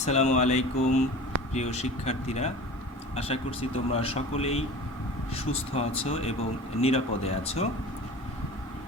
আসসালামু আলাইকুম প্রিয় শিক্ষার্থীরা, আশা করছি তোমরা সকলেই সুস্থ আছো এবং নিরাপদে আছো।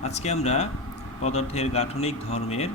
আজকে আমরা পদার্থের গাঠনিক ধর্মের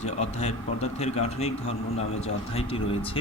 যে পদার্থের গাঠনিক ধর্ম নামে যে অধ্যায়টি রয়েছে,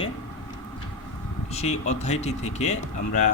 সেই অধ্যায়টি থেকে আমরা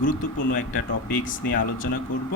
গুরুত্বপূর্ণ একটা টপিকস নিয়ে আলোচনা করব।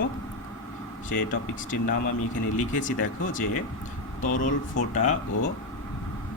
সেই টপিকসটির নাম আমি এখানে লিখেছি, দেখো, যে তরল ফোঁটা ও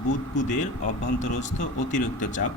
বুদবুদের অভ্যন্তরস্থ অতিরিক্ত চাপ।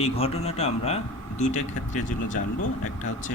এই ঘটনাটা আমরা দুইটা ক্ষেত্রের জন্য জানব। একটা হচ্ছে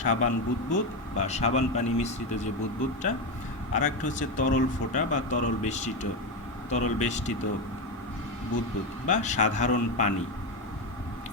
সাবান বুদবুদ বা সাবান পানি মিশ্রিত যে বুদবুদটা, আর একটা হচ্ছে তরল ফোঁটা বা তরল বেষ্টিত বুদবুদ বা সাধারণ পানি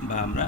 বা আমরা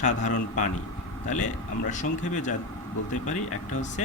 সাধারণ পানি। তাহলে আমরা সংক্ষেপে যা বলতে পারি, একটা হচ্ছে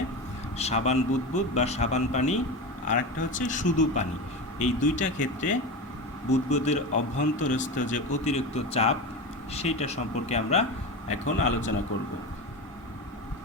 সাবান বুদবুদ বা সাবান পানি, আর একটা হচ্ছে শুধু পানি। এই দুইটা ক্ষেত্রে বুদবুদের অভ্যন্তরস্থ যে অতিরিক্ত চাপ, সেইটা সম্পর্কে আমরা এখন আলোচনা করব।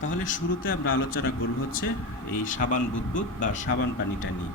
তাহলে শুরুতে আমরা আলোচনা করব হচ্ছে এই সাবান বুদবুদ বা সাবান পানিটা নিয়ে।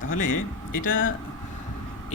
তাহলে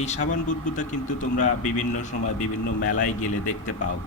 এই সাবান বুদবুদটা কিন্তু তোমরা বিভিন্ন সময় বিভিন্ন মেলায় গেলে দেখতে পাও।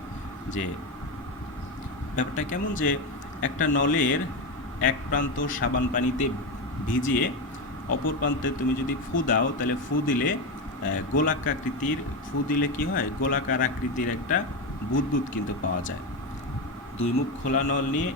যে ব্যাপারটা কেমন, যে একটা নলের এক প্রান্ত সাবান পানিতে ভিজিয়ে অপর প্রান্তে তুমি যদি ফু দাও, তাহলে ফু দিলে কি হয়, গোলাকার আকৃতির একটা বুদবুদ কিন্তু পাওয়া যায়। দুই মুখ খোলা নল নিয়ে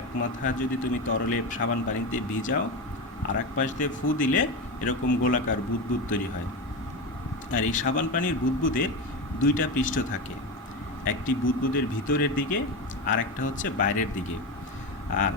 এক মাথা যদি তুমি তরলে সাবান পানিতে ভিজাও, আর এক পাশ দিয়ে ফু দিলে এরকম গোলাকার বুদবুদ তৈরি হয়। আর এই সাবান পানির বুদবুদের দুইটা পৃষ্ঠ থাকে, একটি বুদবুদের ভিতরের দিকে আর একটা হচ্ছে বাইরের দিকে। আর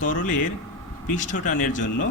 তরলের পৃষ্ঠ টানের জন্য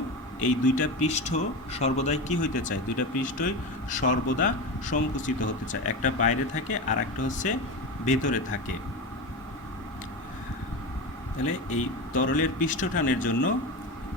এই দুইটা পৃষ্ঠ সর্বদাই কি হইতে চায়, দুইটা পৃষ্ঠই সর্বদা সংকুচিত হতে চায়। একটা বাইরে থাকে আর একটা হচ্ছে ভেতরে থাকে। তাহলে এই তরলের পৃষ্ঠ টানের জন্য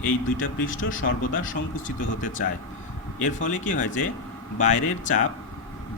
এই দুইটা পৃষ্ঠ সর্বদা সংকুচিত হতে চায়। এর ফলে কি হয়, যে বাইরের চাপ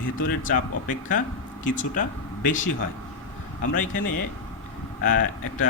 ভেতরের চাপ অপেক্ষা কিছুটা বেশি হয়। আমরা এখানে একটা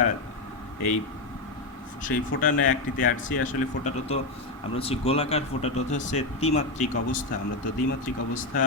সেই ফোঁটা নেয় আকৃতি আঁটছি। আসলে ফোঁটাটা তো আমরা হচ্ছে গোলাকার, ফোঁটাটা হচ্ছে ত্রিমাত্রিক অবস্থা। আমরা তো দ্বিমাত্রিক অবস্থা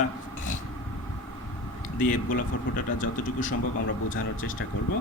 দিয়ে গোলাকার ফোঁটাটা যতটুকু সম্ভব আমরা বোঝানোর চেষ্টা করব।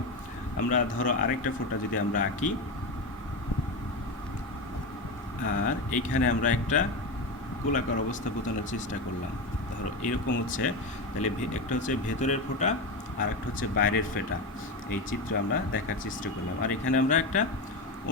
আমরা ধরো আরেকটা ফোঁটা যদি আমরা আঁকি, আর এইখানে আমরা একটা গোলাকার অবস্থা বোঝানোর চেষ্টা করলাম। ধরো এরকম হচ্ছে, তাহলে একটা হচ্ছে ভেতরের ফোঁটা আর একটা হচ্ছে বাইরের ফোঁটা। এই চিত্র আমরা দেখার চেষ্টা করলাম। আর এখানে আমরা একটা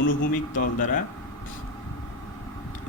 অনুভূমিক তল দ্বারা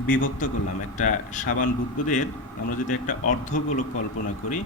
বিভক্ত করলাম। একটা সাবান বুদবুদের আমরা যদি একটা অর্ধগোলক কল্পনা করি,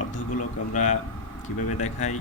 অর্ধগোলক আমরা কিভাবে দেখাই,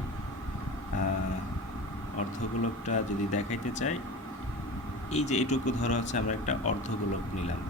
অর্ধগোলকটা যদি দেখাইতে চাই, এই যে এটুকু ধরো হচ্ছে আমরা একটা অর্ধগোলক নিলাম,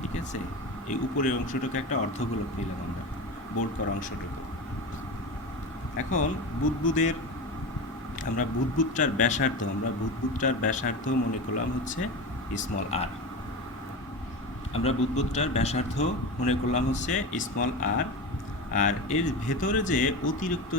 ঠিক আছে? এই উপরের অংশটুকু একটা অর্ধগোলক নিলাম আমরা, বোর্ড করা অংশটুকু। এখন আমরা বুদবুদটার ব্যাসার্ধ মনে করলাম হচ্ছে স্মল আর। আমরা বুদবুদটার ব্যাসার্ধ মনে করলাম হচ্ছে স্মল আর। আর এর ভেতরে যে অতিরিক্ত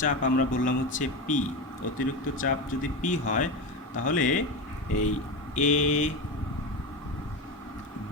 চাপ আমরা বললাম হচ্ছে পি। অতিরিক্ত চাপ যদি পি হয়, তাহলে এই এ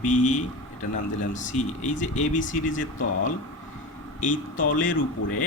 বি, এটা নাম দিলাম সি, এই যে এ বি সির যে তল, এই তলের উপরে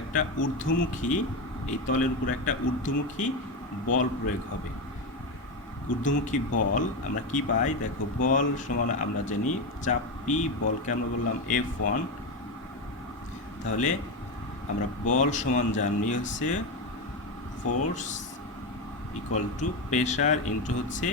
একটা ঊর্ধ্বমুখী বল প্রয়োগ হবে। ঊর্ধ্বমুখী বল আমরা কি পাই, দেখো, বল সমান আমরা জানি চাপ পি, বলকে আমরা বললাম F1। তাহলে আমরা বল সমান জানি হচ্ছে force equal to pressure into হচ্ছে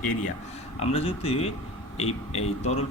এরিয়া। আমরা যেহেতু এই তরল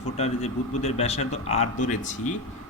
ফোঁটার যে বুদবুদের ব্যাসার্ধ আর ধরেছি,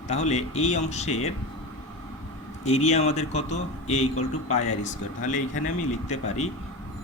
তাহলে এই অংশের এরিয়া আমাদের কত, A equal to pi r square. তাহলে এখানে আমি লিখতে পারি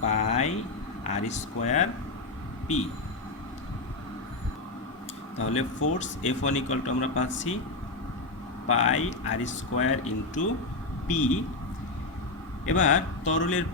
পাই আর স্কোয়ার পি। তাহলে ফোর্স F1 ইকুয়াল টু আমরা পাচ্ছি pi r square into p. এবার তরলের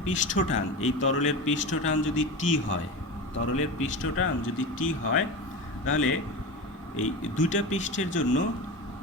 পৃষ্ঠটান যদি টি হয়, তাহলে এই দুইটা পৃষ্ঠের জন্য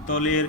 তলের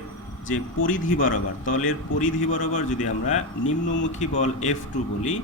পরিধি বরাবর যদি আমরা নিম্নমুখী বল F2 বলি,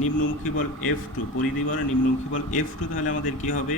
নিম্নমুখী বল F2, পরিধি বরাবর নিম্নমুখী বল F2, তাহলে আমাদের কি হবে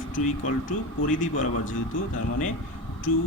F2 ইকুয়াল টু পরিধি বরাবর যেহেতু, তার মানে 2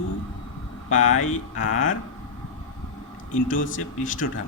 পাই আর ইন্টু হচ্ছে পৃষ্ঠটান।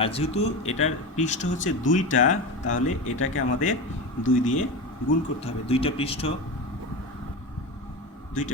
আর যেহেতু এটার পৃষ্ঠ হচ্ছে 2টা, তাহলে এটাকে আমাদের 2 দিয়ে গুণ করতে হবে। দুইটা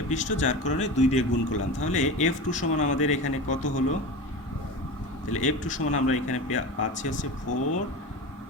পৃষ্ঠ যার কারণে 2 দিয়ে গুণ করলাম। তাহলে F2 সমান আমাদের এখানে কত হলো? তাহলে F2 সমান আমরা এখানে পাচ্ছি হচ্ছে 4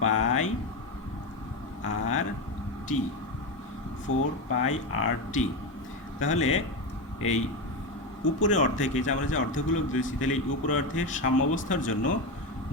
পাই আর টি, 4 পাই আর টি। তাহলে এই উপরের অর্ধেকে যে আমরা যে অর্ধগুলো দিয়েছি, তাহলে এই উপরের অর্ধের সাম্যাবস্থার জন্য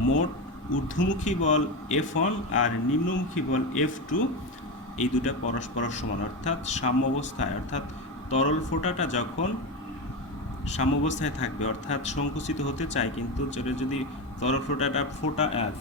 মোট ঊর্ধ্বমুখী বল F1 আর নিম্নমুখী বল F2 এই দুটা পরস্পর সমান, অর্থাৎ সাম্যাবস্থায়, অর্থাৎ তরল ফোঁটাটা যখন সাম্যাবস্থায় থাকবে, অর্থাৎ সংকুচিত হতে চায়, কিন্তু যদি তরল ফোঁটাটা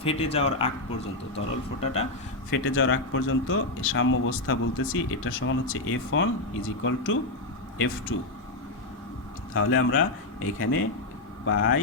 ফেটে যাওয়ার আগ পর্যন্ত, তরল ফোঁটাটা ফেটে যাওয়ার আগ পর্যন্ত সাম্যাবস্থা বলতেছি, এটা সমান হচ্ছে F1 is equal two F2। তাহলে আমরা এখানে pi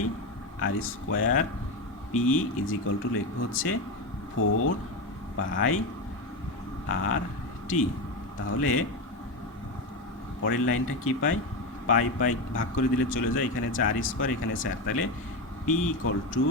r square p is equal to লিখব হচ্ছে 4 পাই আর টি। তাহলে পরের লাইনটা কি পাই? পাই পাই ভাগ করে দিলে চলে যায়, এখানে 4 স্কোয়ার, এখানে 4, তাহলে পি ইকুয়াল টু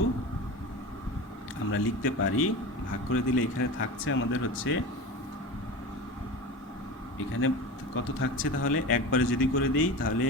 আমরা লিখতে পারি, ভাগ করে দিলে এখানে থাকছে আমাদের হচ্ছে, এখানে কত থাকছে, তাহলে একবারে যদি করে দিই তাহলে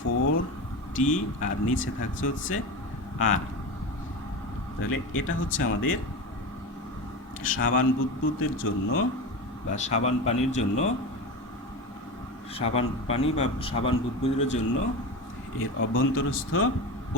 4t আর নিচে থাকছে হচ্ছে আর। তাহলে এটা হচ্ছে আমাদের সাবান বুদবুদের জন্য বা সাবান পানির জন্য, সাবান পানি বা সাবান বুদবুদের জন্য এর অভ্যন্তরস্থ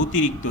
অতিরিক্ত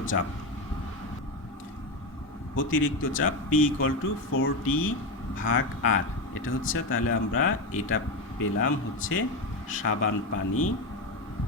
চাপ P ইকুয়াল টু 4t ভাগ আর। এটা হচ্ছে, তাহলে আমরা এটা পেলাম হচ্ছে সাবান পানি,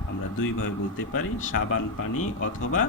আমরা দুইভাবে বলতে পারি, সাবান পানি অথবা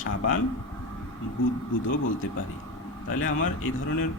সাবান বুদবুদও বলতে পারি। তাহলে আমার এই ধরনের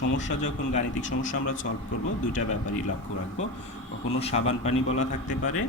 সমস্যা, যখন গাণিতিক সমস্যা আমরা সলভ করব, দুইটা ব্যাপারই লক্ষ্য রাখবো, কখনো সাবান পানি বলা থাকতে পারে,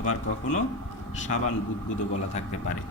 আবার কখনো সাবান বুদবুদও বলা থাকতে পারে।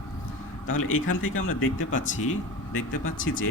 তাহলে এখান থেকে আমরা দেখতে পাচ্ছি যে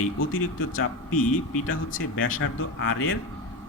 এই অতিরিক্ত চাপ পিটা হচ্ছে ব্যাসার্ধ আর এর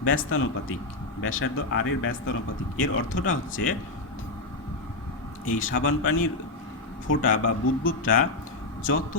ব্যস্তানুপাতিক, এর অর্থটা হচ্ছে এই সাবান পানির ফোঁটা বা বুদবুদটা যত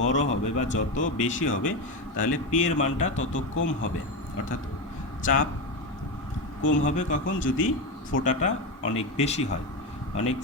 বড় হবে বা যত বেশি হবে, তাহলে পি এর মানটা তত কম হবে, অর্থাৎ চাপ কম হবে কখন? যদি ফোঁটাটা অনেক বেশি হয়।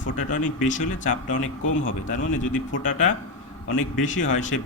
ফোঁটাটা অনেক বেশি হলে চাপটা অনেক কম হবে। তার মানে যদি ফোঁটাটা অনেক বেশি হয়, সেই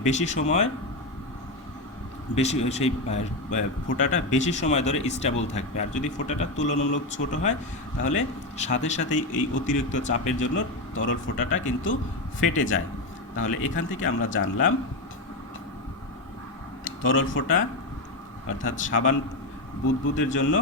ফোঁটাটা বেশি সময় ধরে স্টেবল থাকবে। আর যদি ফোঁটাটা তুলনামূলক ছোট হয়, তাহলে সাথে সাথেই এই অতিরিক্ত চাপের জন্য তরল ফোঁটাটা কিন্তু ফেটে যায়। তাহলে এখান থেকে আমরা জানলাম তরল ফোঁটা অর্থাৎ সাবান বুদবুদের জন্য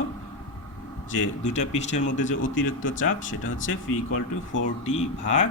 যে দুইটা পৃষ্ঠের মধ্যে যে অতিরিক্ত চাপ, সেটা হচ্ছে পি ইকুয়াল টু 4t ভাগ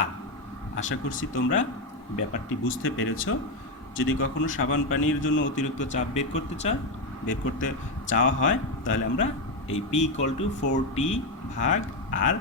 আর। আশা করছি তোমরা ব্যাপারটি বুঝতে পেরেছ। যদি কখনো সাবান পানির জন্য অতিরিক্ত চাপ বের করতে চাওয়া হয়, তাহলে আমরা এই পি ইকুয়াল টু 4t ভাগ আর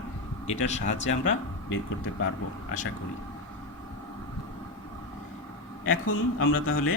এটার সাহায্যে আমরা বের করতে পারবো আশা করি। এখন আমরা তাহলে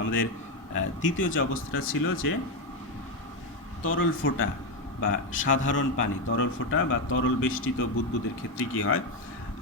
আমাদের দ্বিতীয় যে অবস্থাটা ছিল, যে তরল ফোঁটা বা সাধারণ পানি, তরল ফোঁটা বা তরল বেষ্টিত বুদবুদের ক্ষেত্রে কী হয়,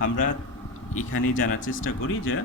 আমরা এখানেই জানার চেষ্টা করি যে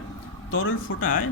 তরল ফোঁটায়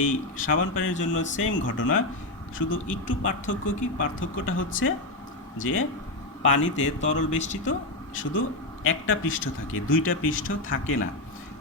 এই সাবান পানির জন্য সেম ঘটনা, শুধু একটু পার্থক্যটা হচ্ছে যে পানিতে তরল বেষ্টিত শুধু একটা পৃষ্ঠ থাকে, দুইটা পৃষ্ঠ থাকে না।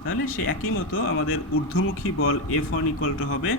তাহলে সে একই মতো আমাদের ঊর্ধ্বমুখী বল F1 ইকুয়াল টু হবে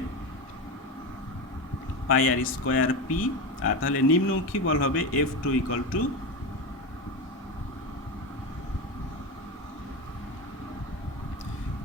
পাই আর স্কোয়ার পি, আর তাহলে নিম্নমুখী বল হবে F2 ইকুয়াল টু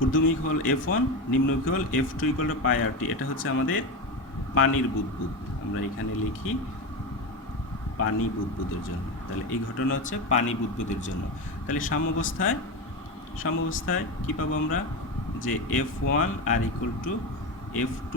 ঊর্ধ্বমুখী বল F1, নিম্নমুখী বল F2 ইকুয়াল টু পাই আর টি। এটা হচ্ছে আমাদের পানির বুদবুদ, আমরা এখানে লিখি পানি বুদবুদের জন্য। তাহলে এই ঘটনা হচ্ছে পানি বুদবুদের জন্য। তাহলে সাম্যাবস্থায় কী পাবো আমরা, যে F1 R equal to F2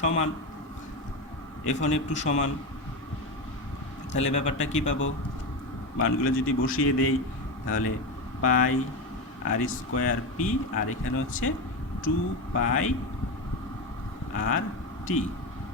সমান, F1 F2 সমান। তাহলে ব্যাপারটা কী পাবো, মানগুলো যদি বসিয়ে দেই, তাহলে পাই আর স্কোয়ার পি, আর এখানে হচ্ছে 2 পাই আর টি।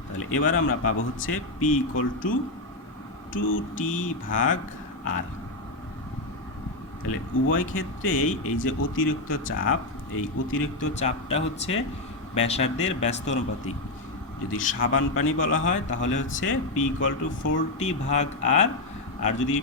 তাহলে এবার আমরা পাবো হচ্ছে পি ইকুয়াল টু 2t ভাগ আর। তাহলে উভয় ক্ষেত্রেই এই যে অতিরিক্ত চাপ, এই অতিরিক্ত চাপটা হচ্ছে ব্যাসার্ধের ব্যস্ত অনুপাতিক। যদি সাবান পানি বলা হয় তাহলে হচ্ছে পি ইকুয়াল টু 4t ভাগ আর, আর যদি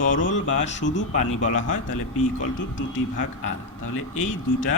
তরল বা শুধু পানি বলা হয় তাহলে পি ইকুয়াল টু 2t ভাগ আর। তাহলে এই দুইটা,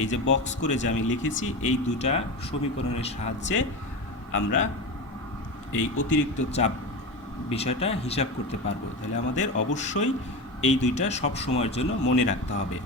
এই যে বক্স করে যে আমি লিখেছি, এই দুইটা সমীকরণের সাহায্যে আমরা এই অতিরিক্ত চাপ বিষয়টা হিসাব করতে পারবো। তাহলে আমাদের অবশ্যই এই দুইটা সব সময়ের জন্য মনে রাখতে হবে।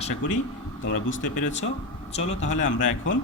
আশা করি তোমরা বুঝতে পেরেছো। চলো তাহলে আমরা এখন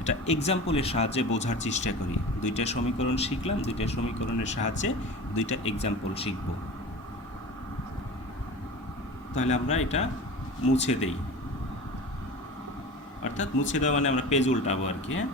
এটা এক্সাম্পলের সাহায্যে বোঝার চেষ্টা করি। দুইটা সমীকরণ শিখলাম, দুইটা সমীকরণের সাহায্যে দুইটা এক্সাম্পল শিখব। তাহলে আমরা এটা মুছে দেই, অর্থাৎ মুছে দেওয়া মানে আমরা পেজ উল্টাবো আর কি। হ্যাঁ,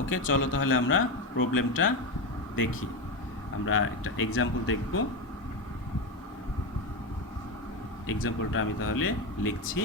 ওকে, চলো তাহলে আমরা প্রবলেমটা দেখি। আমরা একটা এক্সাম্পল দেখব। এক্সাম্পলটা আমি তাহলে লিখছি।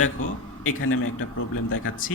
দেখো, এখানে আমি একটা প্রবলেম দেখাচ্ছি,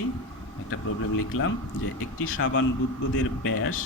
একটা প্রবলেম লিখলাম যে একটি সাবান বুদবুদের ব্যাস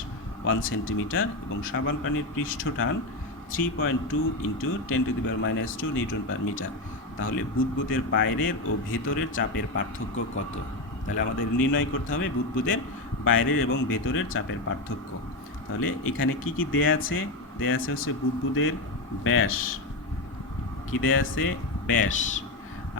1 সেন্টিমিটার এবং সাবান পানির পৃষ্ঠটান 3.2 × 10⁻² নিউটন পার মিটার। তাহলে বুদবুদের বাইরের ও ভেতরের চাপের পার্থক্য কত? তাহলে আমাদের নির্ণয় করতে হবে বুদবুদের বাইরের এবং ভেতরের চাপের পার্থক্য। তাহলে এখানে কি কি দেয়া আছে? দেয়া আছে হচ্ছে বুদবুদের ব্যাস, কি দেয়া আছে? ব্যাস।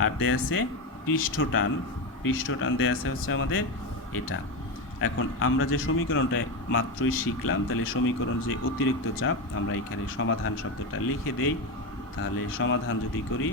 আর দেয়া আছে পৃষ্ঠটান, পৃষ্ঠটান দেয়া আছে হচ্ছে আমাদের এটা। এখন আমরা যে সমীকরণটা মাত্রই শিখলাম, তাহলে সমীকরণ যে অতিরিক্ত চাপ, আমরা এখানে সমাধান শব্দটা লিখে দেই। তাহলে সমাধান যদি করি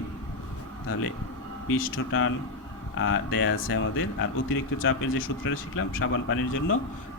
তাহলে পৃষ্ঠটান দেয়া আছে আমাদের, আর অতিরিক্ত চাপের যে সূত্রটা শিখলাম সাবান পানির জন্য,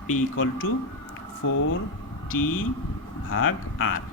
পি ইকুয়াল টু 4t ভাগ আর,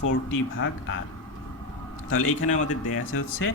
4t ভাগ আর। তাহলে এইখানে আমাদের দেয়া আছে হচ্ছে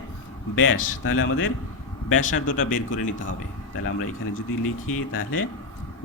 ব্যাস, তাহলে আমাদের ব্যাসার্ধটা বের করে নিতে হবে। তাহলে আমরা এখানে যদি লিখি তাহলে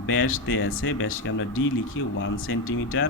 ব্যাস দেয়া আছে, ব্যাসকে আমরা ডি লিখি 1 সেন্টিমিটার।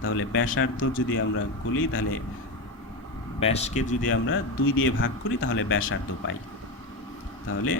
তাহলে ব্যাসার্ধ যদি আমরা বলি তাহলে ব্যাসকে যদি আমরা 2 দিয়ে ভাগ করি তাহলে ব্যাসার্ধ পাই। তাহলে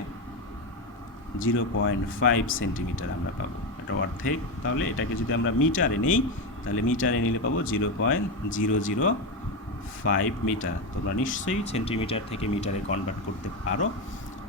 0.5 সেন্টিমিটার আমরা পাবো, এটা অর্ধেক। তাহলে এটাকে যদি আমরা মিটারে নেই তাহলে মিটারে নিলে পাবো 0.005 মিটার। তোমরা নিশ্চয়ই সেন্টিমিটার থেকে মিটারে কনভার্ট করতে পারো,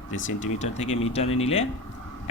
যে সেন্টিমিটার থেকে মিটারে নিলে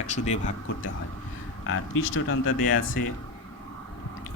100 দিয়ে ভাগ করতে হয়। আর পৃষ্ঠটানটা দেয়া আছে,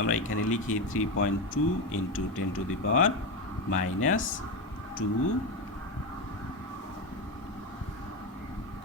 আমরা এখানে লিখি 3.2 × 10⁻²,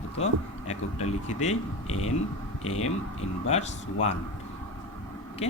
কত এককটা লিখে দেই Nm ইনভার্স 1। ওকে,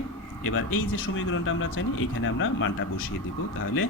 এবার এই যে সমীকরণটা আমরা জানি, এখানে আমরা মানটা বসিয়ে দেব। তাহলে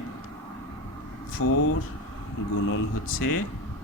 4 গুণন হচ্ছে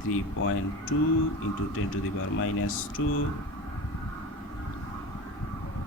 3.2 × 10⁻²,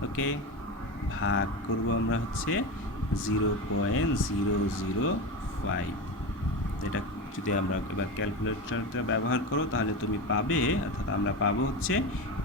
ওকে, ভাগ করব আমরা হচ্ছে 0.005। এটা যদি আমরা এবার ক্যালকুলেটরটা ব্যবহার করো তাহলে তুমি পাবে, অর্থাৎ আমরা পাবো হচ্ছে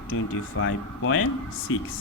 25.6।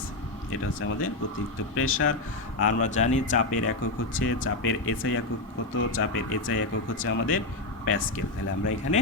এটা হচ্ছে আমাদের অতিরিক্ত প্রেশার। আর আমরা জানি চাপের একক হচ্ছে, চাপের এসআই একক কত? চাপের এসআই একক হচ্ছে আমাদের প্যাসকেল। তাহলে আমরা এখানে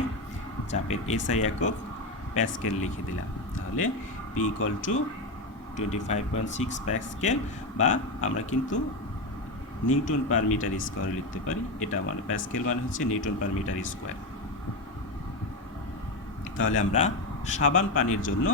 চাপের এসআই একক প্যাসকেল লিখে দিলাম। তাহলে পি ইকুয়াল টু 25.6 প্যাসকেল, বা আমরা কিন্তু নিউটন পার মিটার স্কোয়ার লিখতে পারি। এটা মানে প্যাসকেল মানে হচ্ছে নিউটন পার মিটার স্কোয়ার। তাহলে আমরা সাবান পানির জন্য,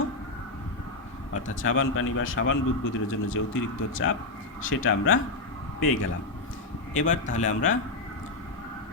অর্থাৎ সাবান পানি বা সাবান বুদবুদের জন্য যে অতিরিক্ত চাপ সেটা আমরা পেয়ে গেলাম। এবার তাহলে আমরা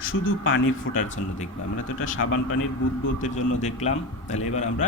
শুধু পানির ফোঁটার জন্য দেখব। আমরা তো এটা সাবান পানির বুদবুদের জন্য দেখলাম, তাহলে এবার আমরা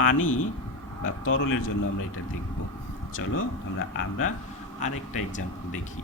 পানি বা তরলের জন্য আমরা এটা দেখব। চলো আমরা আরেকটা এক্সাম্পল দেখি।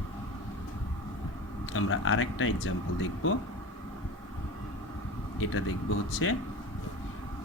আমরা আরেকটা এক্সাম্পল দেখব, এটা দেখব হচ্ছে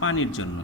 পানির জন্য,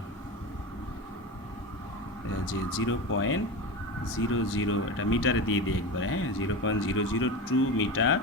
যে 0.00, এটা মিটারে দিয়ে দিই একবার। হ্যাঁ, 0.002 মিটার।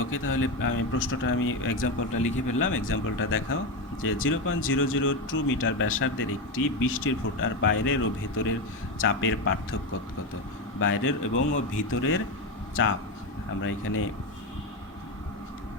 ওকে, তাহলে আমি প্রশ্নটা, আমি এক্সাম্পলটা লিখে ফেললাম। এক্সাম্পলটা দেখাও যে 0.002 মিটার ব্যাসার্ধের একটি বৃষ্টির ফোঁটার বাইরের ও ভেতরের চাপের পার্থক্য কত। বাইরের এবং ভিতরের চাপ আমরা এখানে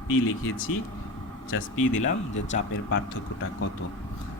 পি লিখেছি, জাস্ট পি দিলাম যে চাপের পার্থক্যটা কত।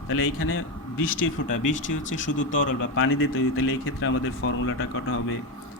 তাহলে এইখানে বৃষ্টির ফোঁটা, বৃষ্টি হচ্ছে শুধু তরল বা পানি দিয়ে তৈরি, তাহলে এই ক্ষেত্রে আমাদের ফর্মুলাটা কত হবে,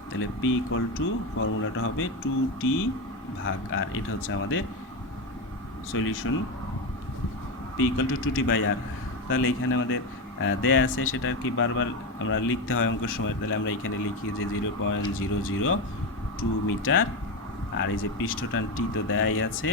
তাহলে পি ইকুয়াল টু ফর্মুলাটা হবে 2t ভাগ, আর এটা হচ্ছে আমাদের solution P equal to 2t/r। তাহলে এখানে আমাদের দেয়া আছে, সেটা কি বারবার আমরা লিখতে হয় অঙ্কের সময়, তাহলে আমরা এখানে লিখি যে 0.002 মিটার, আর এই যে পৃষ্ঠটান টি তো দেয়াই আছে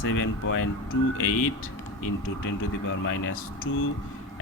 7.28 ইন্টু 10⁻⁻2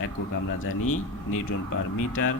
একক আমরা জানি নিউটন পার মিটার।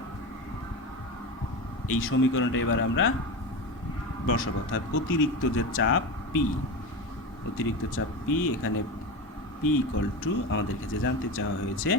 এই সমীকরণটা এবার আমরা বসাবো, অর্থাৎ অতিরিক্ত যে চাপ পি, অতিরিক্ত চাপ পি, এখানে পি ইকুয়াল টু আমাদের কাছে জানতে চাওয়া হয়েছে,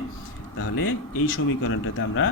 তাহলে এই সমীকরণটাতে আমরা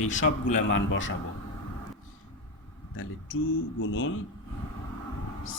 এই সবগুলোর মান বসাবো। তাহলে 2 গুণন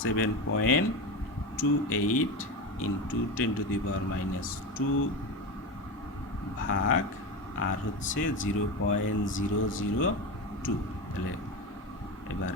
7.28 ইন্টু 10⁻⁻2 ভাগ আর হচ্ছে 0.002। তাহলে এবার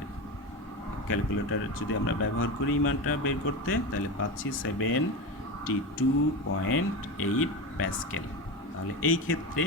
ক্যালকুলেটর যদি আমরা ব্যবহার করি মানটা বের করতে, তাহলে পাচ্ছি 72.8 প্যাসকেল। তাহলে এই ক্ষেত্রে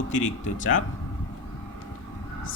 অতিরিক্ত চাপ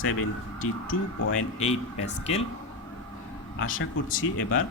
72.8 প্যাসকেল। আশা করছি এবার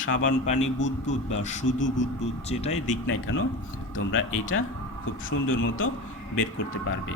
সাবান পানি বুদবুদ বা শুধু বুদবুদ যেটাই দিক না কেন, তোমরা এটা খুব সুন্দর মতো বের করতে পারবে,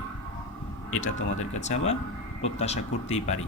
এটা তোমাদের কাছে আবার প্রত্যাশা করতেই পারি।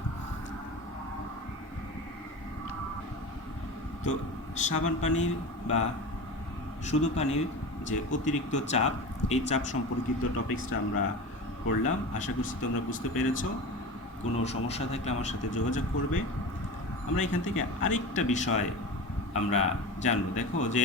তো সাবান পানির বা শুধু পানির যে অতিরিক্ত চাপ, এই চাপ সম্পর্কিত টপিক্সটা আমরা পড়লাম। আশা করছি তোমরা বুঝতে পেরেছ। কোনো সমস্যা থাকলে আমার সাথে যোগাযোগ করবে। আমরা এখান থেকে আরেকটা বিষয় আমরা জানব। দেখো যে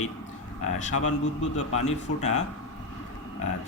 এই সাবান বুদবুদ বা পানির ফোঁটা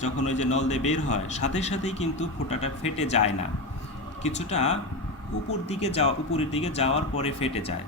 যখন ওই যে নল দিয়ে বের হয়, সাথে সাথেই কিন্তু ফোঁটাটা ফেটে যায় না, কিছুটা উপরের দিকে যাওয়ার পরে ফেটে যায়।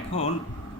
এখন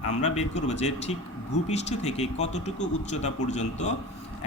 আমরা বের করব যে ঠিক ভূপৃষ্ঠ থেকে কতটুকু উচ্চতা পর্যন্ত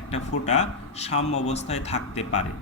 একটা ফোঁটা সাম্য অবস্থায় থাকতে পারে,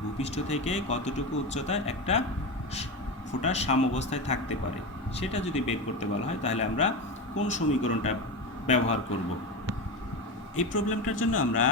ভূপৃষ্ঠ থেকে কতটুকু উচ্চতায় একটা ফোঁটা সাম্য অবস্থায় থাকতে পারে, সেটা যদি বের করতে বলা হয় তাহলে আমরা কোন সমীকরণটা ব্যবহার করব। এই প্রবলেমটার জন্য আমরা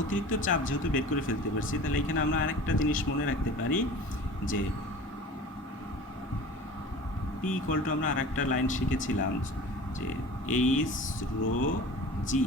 অতিরিক্ত চাপ যেহেতু বের করে ফেলতে পারছি, তাহলে এখানে আমরা আরেকটা জিনিস মনে রাখতে পারি যে পি ইকুয়াল টু আমরা আরেকটা লাইন শিখেছিলাম যে এইচ রো জি,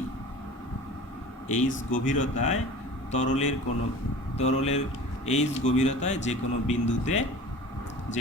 এইচ গভীরতায় তরলের এইচ গভীরতায় যে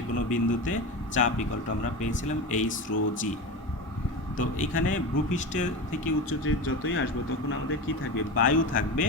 কোনো বিন্দুতে চাপ ইকুয়াল টু আমরা পেয়েছিলাম এইচ রো জি। তো এখানে ভূপৃষ্ঠ থেকে উচ্চতে যতই আসবো তখন আমাদের কি থাকবে, বায়ু থাকবে।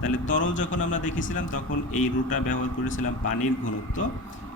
তাহলে তরল যখন আমরা দেখেছিলাম তখন এই রুটা ব্যবহার করেছিলাম পানির ঘনত্ব।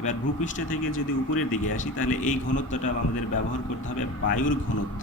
এবার ভূপৃষ্ঠ থেকে যদি উপরের দিকে আসি তাহলে এই ঘনত্বটা আমাদের ব্যবহার করতে হবে বায়ুর ঘনত্ব।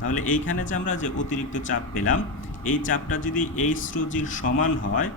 তাহলে এইখানে যে আমরা যে অতিরিক্ত চাপ পেলাম, এই চাপটা যদি এইচ রো জির সমান হয়,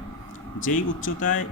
যেই উচ্চতায়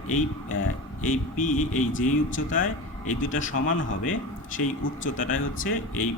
এই পি, এই যেই উচ্চতায় এই দুটা সমান হবে, সেই উচ্চতাটাই হচ্ছে এই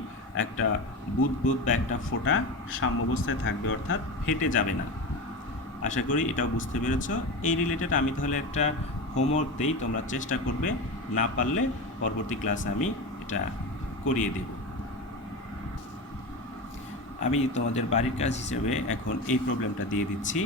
একটা বুদবুদ বা একটা ফোঁটা সাম্য অবস্থায় থাকবে, অর্থাৎ ফেটে যাবে না। আশা করি এটাও বুঝতে পেরেছ। এই রিলেটেড আমি তাহলে একটা হোমওয়ার্ক দেই, তোমরা চেষ্টা করবে, না পারলে পরবর্তী ক্লাসে আমি এটা করিয়ে দেব। আমি তোমাদের বাড়ির কাজ হিসেবে এখন এই প্রবলেমটা দিয়ে দিচ্ছি,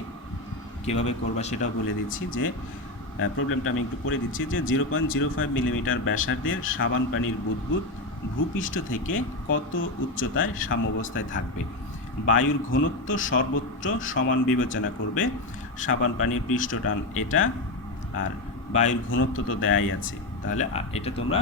কীভাবে করবা সেটাও বলে দিচ্ছি। যে প্রবলেমটা আমি একটু পড়ে দিচ্ছি যে 0.05 মিলিমিটার ব্যাসার্ধের সাবান পানির বুদবুদ ভূপৃষ্ঠ থেকে কত উচ্চতায় সাম্যাবস্থায় থাকবে, বায়ুর ঘনত্ব সর্বত্র সমান বিবেচনা করবে, সাবান পানির পৃষ্ঠটান এটা, আর বায়ুর ঘনত্ব তো দেয়াই আছে। তাহলে এটা তোমরা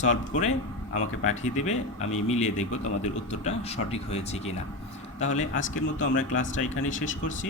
সলভ করে আমাকে পাঠিয়ে দেবে, আমি মিলিয়ে দেখব তোমাদের উত্তরটা সঠিক হয়েছে কি না। তাহলে আজকের মতো আমরা ক্লাসটা এখানেই শেষ করছি।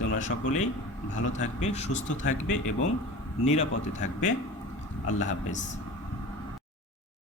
তোমরা সকলেই ভালো থাকবে, সুস্থ থাকবে এবং নিরাপদে থাকবে। আল্লাহ হাফেজ।